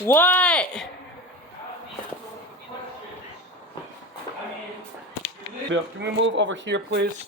What? Bill, can we move over here, please?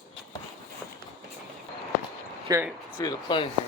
Can't see the plane here.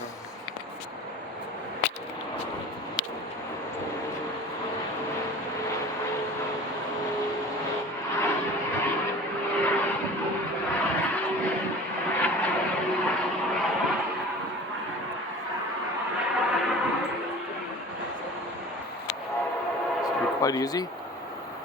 It's gonna be quite easy.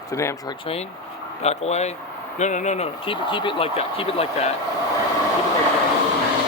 It's an Amtrak train. Back away. No. Keep it like that. Keep it like that. Keep it like that.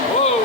Whoa!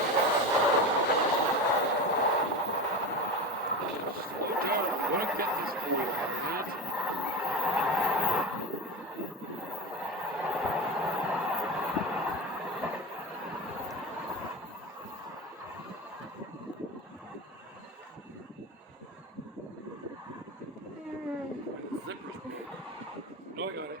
No, I got it.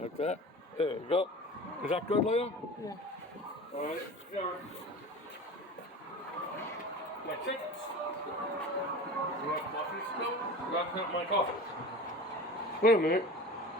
Like that. There you go. Is that good, Leo? Yeah. Alright, my tickets. You want coffee still? That's not my coffee. Wait a minute.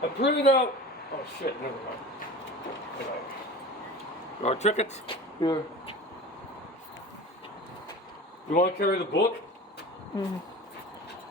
I printed out. Oh shit, never mind. Our tickets here. You want to carry the book? Mm-hmm.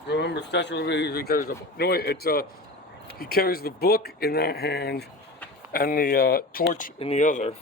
Remember, especially he carries the book. No, wait, it's he carries the book in that hand and the torch in the other.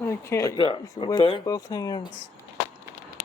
I can't. Like that. With Okay. both hands.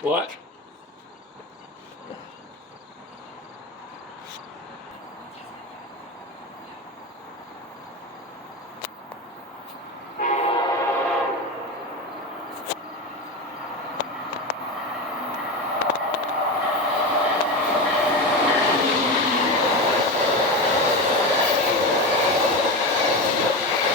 What?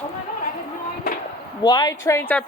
Oh my god, I had no idea. Why trains are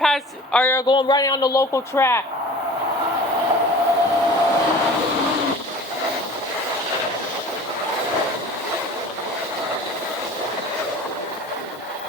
going running on the local track?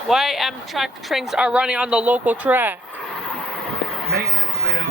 Why Amtrak trains are running on the local track? Maintenance, Leo.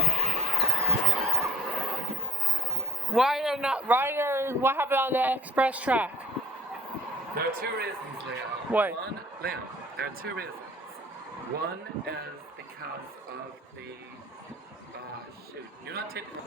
Why they're not? What happened on the express track? There are two reasons, Leo. What? One, Leo, there are two reasons. One is because of the, shoot, you're not taking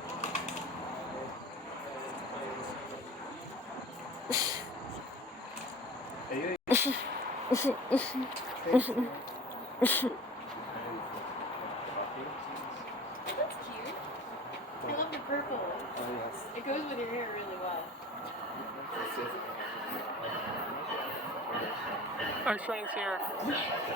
That's cute. I love the purple. Oh, yes. It goes with your hair really well. Our train's here.